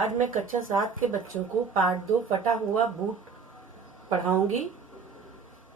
आज मैं कक्षा 7 के बच्चों को पार्ट 2 फटा हुआ बूट पढ़ाऊंगी।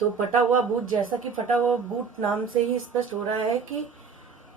तो फटा हुआ बूट, जैसा कि फटा हुआ बूट नाम से ही स्पष्ट हो रहा है कि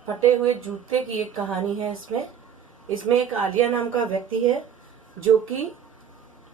फटे हुए जूते की एक कहानी है। इसमें एक आलिया नाम का व्यक्ति है जो कि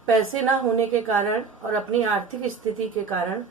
पैसे ना होने के कारण और अपनी आर्थिक स्थिति के कारण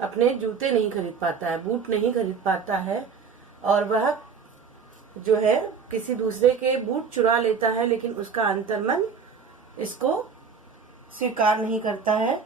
अपने जूते नहीं खरीद पाता है, बूट नहीं खरीद पाता है, और वह जो है किसी दूसरे के बूट चुरा लेता है, लेकिन उसका अंतर्मन इसको स्वीकार नहीं करता है।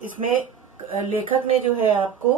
इसमें लेखक ने जो है आपको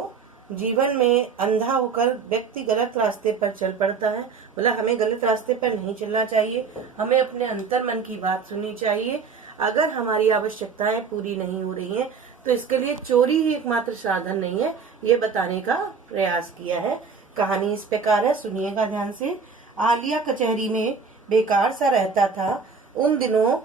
जीवन में अंधा होकर व्यक्ति गलत रास्ते पर चल पड़ता है, मतलब हमें गलत रास्ते पर नहीं चलना चाहिए, हमें अपने अंतर्मन की बात सुननी चाहिए। अगर हमारी आवश्यकताएं पूरी नहीं हो रही हैं तो इसके लिए चोरी ही एकमात्र साधन नहीं है, ये बताने का प्रयास किया है। कहानी इस प्रकार है, सुनिएगा ध्यान से। आलिया कचहरी में बेकार सा रहता था। उन दिनों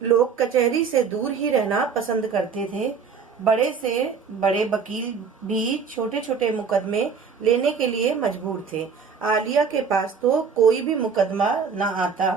लोग कचहरी से दूर ही रहना पसंद करते थे। बड़े से बड़े वकील भी छोटे छोटे मुकदमे लेने के लिए मजबूर थे। आलिया के पास तो कोई भी मुकदमा न आता,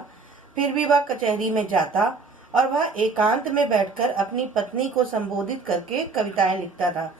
फिर भी वह कचहरी में जाता और वह एकांत में बैठकर अपनी पत्नी को संबोधित करके कविताएं लिखता था।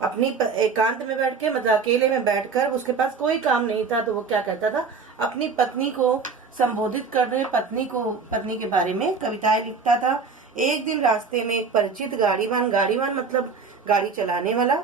एकांत में बैठ के, मतलब अकेले में बैठकर, उसके पास कोई काम नहीं था तो वो क्या कहता था, अपनी पत्नी को संबोधित कर रहे पत्नी के बारे में कविताएं लिखता था। एक दिन रास्ते में एक परिचित गाड़ीवान मतलब गाड़ी चलाने वाला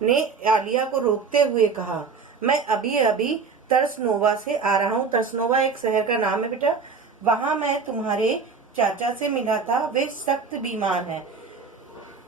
ने आलिया को रोकते हुए कहा, मैं अभी अभी तरसनोवा से आ रहा हूँ। तरसनोवा एक शहर का नाम है बेटा। वहाँ मैं तुम्हारे चाचा से मिला था, वे सख्त बीमार हैं।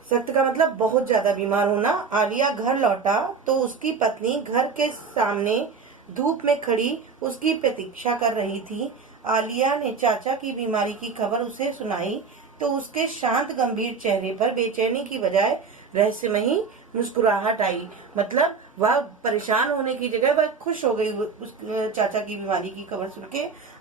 सख्त का मतलब बहुत ज्यादा बीमार होना। आलिया घर लौटा तो उसकी पत्नी घर के सामने धूप में खड़ी उसकी प्रतीक्षा कर रही थी। आलिया ने चाचा की बीमारी की खबर उसे सुनाई तो उसके शांत गंभीर चेहरे पर बेचैनी की बजाय रहस्यमयी मुस्कुराहट आई। मतलब वह परेशान होने की जगह वह खुश हो गई उस चाचा की बीमारी की खबर सुन के।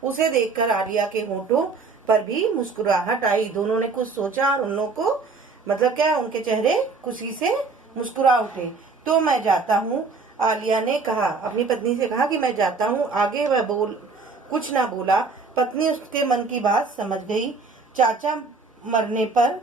उसे देखकर आलिया के होठों पर भी मुस्कुराहट आई। दोनों ने कुछ सोचा और उन लोगों को, मतलब क्या, उनके चेहरे खुशी से मुस्कुरा उठे। तो मैं जाता हूँ, आलिया ने कहा, अपनी पत्नी से कहा कि मैं जाता हूँ। आगे वह कुछ ना बोला। पत्नी उसके मन की बात समझ गई। चाचा मरने पर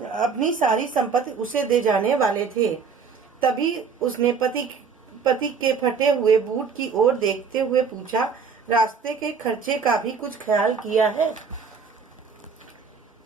अपनी सारी संपत्ति उसे दे जाने वाले थे। तभी उसने पति के फटे हुए बूट की ओर देखते हुए पूछा, रास्ते के खर्चे का भी कुछ ख्याल किया है?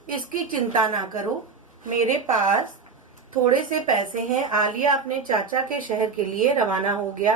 इसकी चिंता ना करो, मेरे पास थोड़े से पैसे हैं। आलिया अपने चाचा के शहर के लिए रवाना हो गया।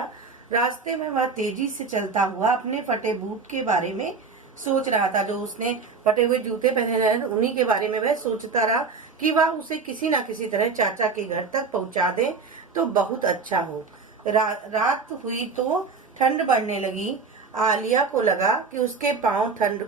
रास्ते में वह तेजी से चलता हुआ अपने फटे बूट के बारे में सोच रहा था। जो उसने फटे हुए जूते पहने रहे उन्हीं के बारे में वह सोचता रहा कि वह उसे किसी न किसी तरह चाचा के घर तक पहुंचा दे तो बहुत अच्छा हो। रात हुई तो ठंड बढ़ने लगी। आलिया को लगा कि उसके पांव ठंड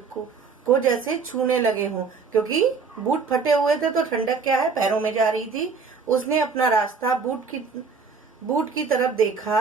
को जैसे छूने लगे हों, क्योंकि बूट फटे हुए थे तो ठंडक क्या है, पैरों में जा रही थी। उसने अपना रास्ता बूट की तरफ देखा।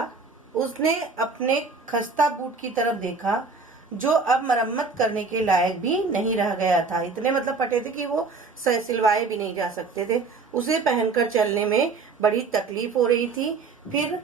उसने अपने खस्ता बूट की तरफ देखा जो अब मरम्मत करने के लायक भी नहीं रह गया था। इतने मतलब फटे थे कि वो सिलवाए भी नहीं जा सकते थे। उसे पहनकर चलने में बड़ी तकलीफ हो रही थी। फिर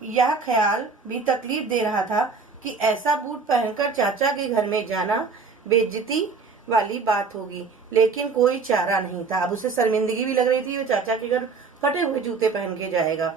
यह ख्याल भी तकलीफ दे रहा था कि ऐसा बूट पहनकर चाचा के घर में जाना बेइज्जती वाली बात होगी, लेकिन कोई चारा नहीं था। अब उसे शर्मिंदगी भी लग रही थी, वो चाचा के घर फटे हुए जूते पहन के जाएगा।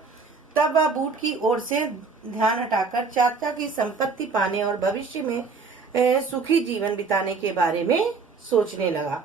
तब वह बूट की ओर से ध्यान हटाकर चाचा की संपत्ति पाने और भविष्य में सुखी जीवन बिताने के बारे में सोचने लगा।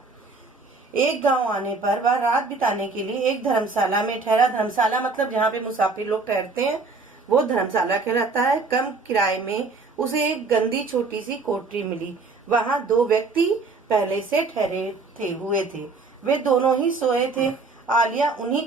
एक गांव आने पर वह रात बिताने के लिए एक धर्मशाला में ठहरा। धर्मशाला मतलब जहाँ पे मुसाफिर लोग ठहरते हैं, वो धर्मशाला कहलाता है। कम किराए में उसे एक गंदी छोटी सी कोठरी मिली। वहाँ दो व्यक्ति पहले से ठहरे हुए थे। वे दोनों ही सोए थे। आलिया उन्हीं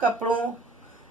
कपड़ों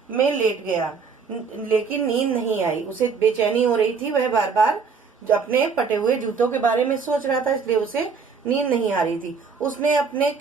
में लेट गया, लेकिन नींद नहीं आई। उसे बेचैनी हो रही थी। वह बार बार अपने फटे हुए जूतों के बारे में सोच रहा था, इसलिए उसे नींद नहीं आ रही थी। उसने अपने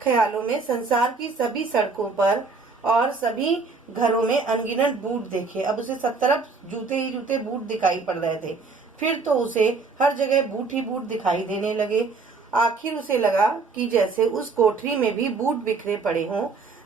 ख्यालों में संसार की सभी सड़कों पर और सभी घरों में अनगिनत बूट देखे। अब उसे सब तरफ जूते ही जूते, बूट दिखाई पड़ रहे थे। फिर तो उसे हर जगह बूट ही बूट दिखाई देने लगे। आखिर उसे लगा कि जैसे उस कोठरी में भी बूट बिखरे पड़े हों।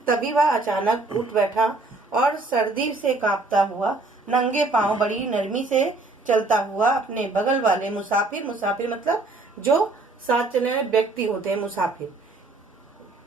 तभी वह अचानक उठ बैठा और सर्दी से कांपता हुआ नंगे पांव बड़ी नरमी से चलता हुआ अपने बगल वाले मुसाफिर मतलब जो साथ चलने वाले व्यक्ति होते हैं मुसाफिर,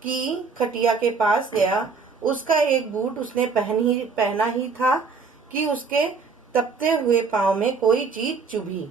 की खटिया के पास गया। उसका एक बूट उसने पहना ही था कि उसके तपते हुए पांव में कोई चीज चुभी।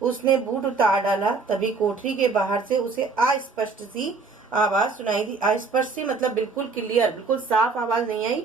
उसने बूट उतार डाला, तभी कोठरी के बाहर से उसे अस्पष्ट सी आवाज सुनाई दी। अस्पष्ट सी मतलब बिल्कुल क्लियर, बिल्कुल साफ आवाज नहीं आई।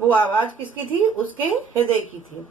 वो आवाज किसकी थी? उसके हृदय की थी।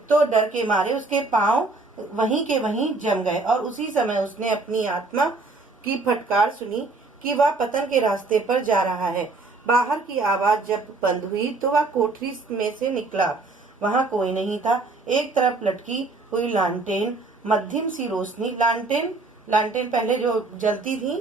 तो डर के मारे उसके पांव वहीं के वहीं जम गए और उसी समय उसने अपनी आत्मा की फटकार सुनी कि वह पतन के रास्ते पर जा रहा है। बाहर की आवाज जब बंद हुई तो वह कोठरी में से निकला। वहां कोई नहीं था। एक तरफ लटकी हुई लालटेन, मध्यम सी रोशनी, लालटेन पहले जो जलती थी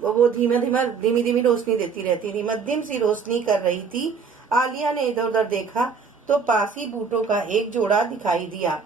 वो धीमी धीमी रोशनी देती रहती थी, मध्यम सी रोशनी कर रही थी। आलिया ने इधर उधर देखा तो पास ही बूटों का एक जोड़ा दिखाई दिया।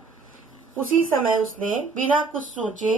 उसी समय उसने बिना कुछ सोचे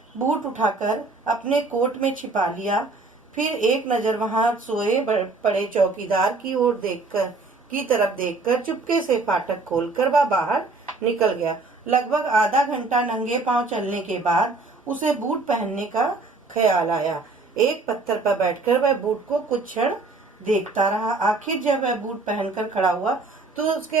बूट उठाकर अपने कोट में छिपा लिया। फिर एक नजर वहां सोए पड़े चौकीदार की तरफ देखकर चुपके से फाटक खोलकर वह बाहर निकल गया। लगभग आधा घंटा नंगे पांव चलने के बाद उसे बूट पहनने का ख्याल आया। एक पत्थर पर बैठकर वह बूट को कुछ क्षण देखता रहा। आखिर जब वह बूट पहनकर खड़ा हुआ तो उसके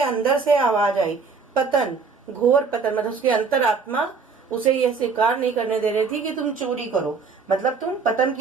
अंदर से आवाज आई, पतन, घोर पतन। मतलब उसकी अंतरात्मा उसे यह स्वीकार नहीं करने दे रही थी कि तुम चोरी करो, मतलब तुम पतन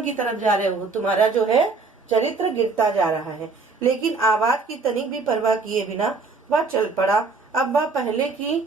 की तरफ जा रहे हो, तुम्हारा जो है चरित्र गिरता जा रहा है। लेकिन आवाज की तनिक भी परवाह किए बिना वह चल पड़ा। अब वह पहले की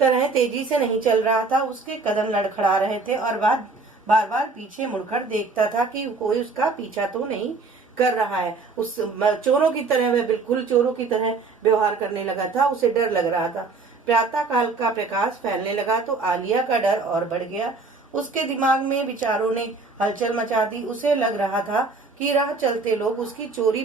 तरह तेजी से नहीं चल रहा था। उसके कदम लड़खड़ा रहे थे और वह बार बार पीछे मुड़कर देखता था कि कोई उसका पीछा तो नहीं कर रहा है। उस चोरों की तरह, वह बिल्कुल चोरों की तरह व्यवहार करने लगा था। उसे डर लग रहा था। प्रातः काल का प्रकाश फैलने लगा तो आलिया का डर और बढ़ गया। उसके दिमाग में विचारों ने हलचल मचा दी। उसे लग रहा था कि राह चलते लोग उसकी चोरी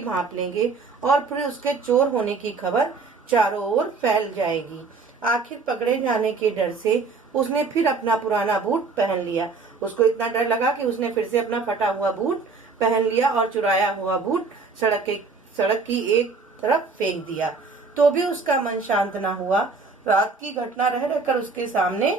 भांप लेंगे और फिर उसके चोर होने की खबर चारों ओर फैल जाएगी। आखिर पकड़े जाने के डर से उसने फिर अपना पुराना बूट पहन लिया। उसको इतना डर लगा कि उसने फिर से अपना फटा हुआ बूट पहन लिया और चुराया हुआ बूट सड़क की एक तरफ फेंक दिया। तो भी उसका मन शांत न हुआ। रात की घटना रह रहकर उसके सामने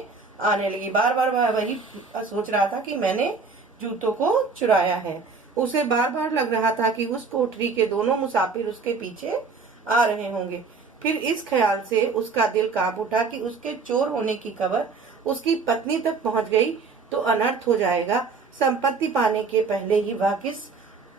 आने लगी। बार बार वह वही सोच रहा था कि मैंने जूतों को चुराया है। उसे बार बार लग रहा था कि उस कोठरी के दोनों मुसाफिर उसके पीछे आ रहे होंगे। फिर इस ख्याल से उसका दिल कांप उठा कि उसके चोर होने की खबर उसकी पत्नी तक पहुंच गई तो अनर्थ हो जाएगा। संपत्ति पाने के पहले ही वह किस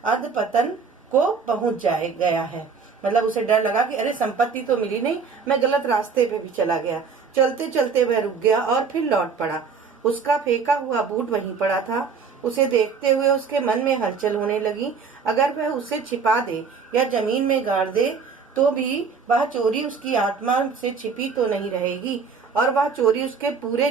अधपतन को पहुंच गया है। मतलब उसे डर लगा कि अरे संपत्ति तो मिली नहीं, मैं गलत रास्ते पे भी चला गया। चलते चलते वह रुक गया और फिर लौट पड़ा। उसका फेंका हुआ बूट वहीं पड़ा था। उसे देखते हुए उसके मन में हलचल होने लगी। अगर वह उसे छिपा दे या जमीन में गाड़ दे तो भी वह चोरी उसकी आत्मा से छिपी तो नहीं रहेगी और वह चोरी उसके पूरे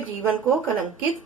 जीवन को कलंकित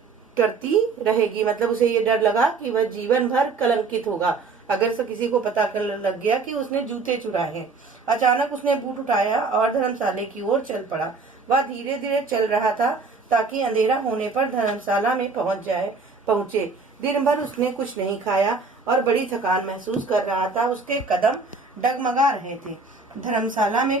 करती रहेगी। मतलब उसे ये डर लगा कि वह जीवन भर कलंकित होगा अगर से किसी को पता लग गया कि उसने जूते चुराए हैं। अचानक उसने बूट उठाया और धर्मशाला की ओर चल पड़ा। वह धीरे धीरे चल रहा था ताकि अंधेरा होने पर धर्मशाला में पहुंचे। दिन भर उसने कुछ नहीं खाया और बड़ी थकान महसूस कर रहा था। उसके कदम डगमगा रहे थे। धर्मशाला में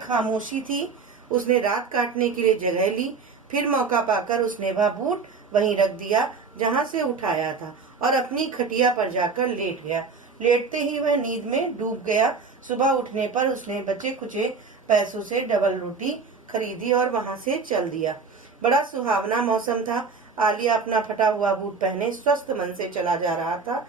खामोशी थी। उसने रात काटने के लिए जगह ली। फिर मौका पाकर उसने वह बूट वहीं रख दिया जहां से उठाया था और अपनी खटिया पर जाकर लेट गया। लेटते ही वह नींद में डूब गया। सुबह उठने पर उसने बचे खुचे पैसों से डबल रोटी खरीदी और वहां से चल दिया। बड़ा सुहावना मौसम था। आलिया अपना फटा हुआ बूट पहने स्वस्थ मन से चला जा रहा था।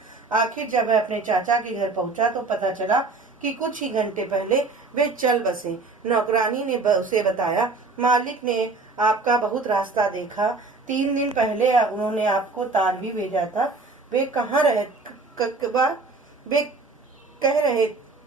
आखिर जब वह अपने चाचा के घर पहुंचा तो पता चला कि कुछ ही घंटे पहले वे चल बसे। नौकरानी ने उसे बताया, मालिक ने आपका बहुत रास्ता देखा। 3 दिन पहले उन्होंने आपको तार भी भेजा था। वे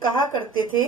कहा करते थे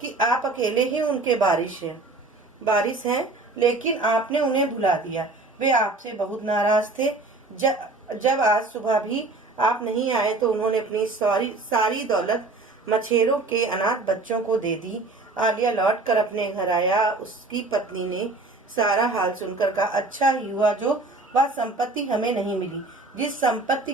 कि आप अकेले ही उनके बारिश हैं, लेकिन आपने उन्हें भुला दिया। वे आपसे बहुत नाराज थे। जब आज सुबह भी आप नहीं आए तो उन्होंने अपनी सारी दौलत मछेरों के अनाथ बच्चों को दे दी। आलिया लौट कर अपने घर आया। उसकी पत्नी ने सारा हाल सुनकर कहा, अच्छा ही हुआ जो वह संपत्ति हमें नहीं मिली। जिस संपत्ति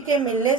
के मिलने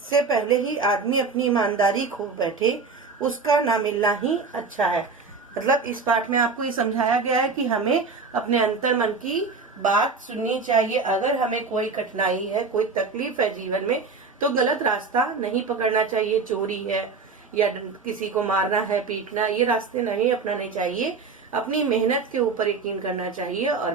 से पहले ही आदमी अपनी ईमानदारी खो बैठे, उसका ना मिलना ही अच्छा है। मतलब इस पाठ में आपको ये समझाया गया है कि हमें अपने अंतर मन की बात सुननी चाहिए। अगर हमें कोई कठिनाई है, कोई तकलीफ है जीवन में, तो गलत रास्ता नहीं पकड़ना चाहिए। चोरी है या किसी को मारना है, पीटना, ये रास्ते नहीं अपनाने चाहिए। अपनी मेहनत के ऊपर यकीन करना चाहिए और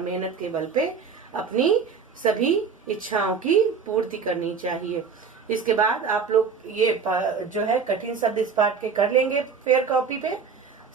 मेहनत के बल पे अपनी सभी इच्छाओं की पूर्ति करनी चाहिए। इसके बाद आप लोग ये जो है कठिन शब्द इस पाठ के कर लेंगे फेयर कॉपी पे।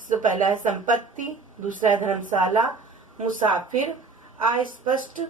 तो पहला है संपत्ति, दूसरा है धर्मशाला, मुसाफिर, अस्पष्ट,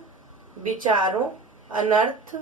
विचारों, अनर्थ,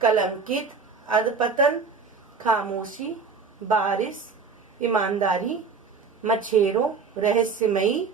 कलंकित, अधपतन, खामोशी, बारिश, ईमानदारी, मछेरों, रहस्यमयी,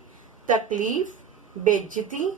तकलीफ, बेइज्जती,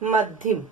मध्यम।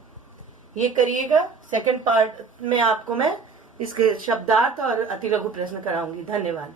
ये करिएगा। सेकंड पार्ट में आपको मैं इसके शब्दार्थ और अतिलघु प्रश्न कराऊंगी। धन्यवाद।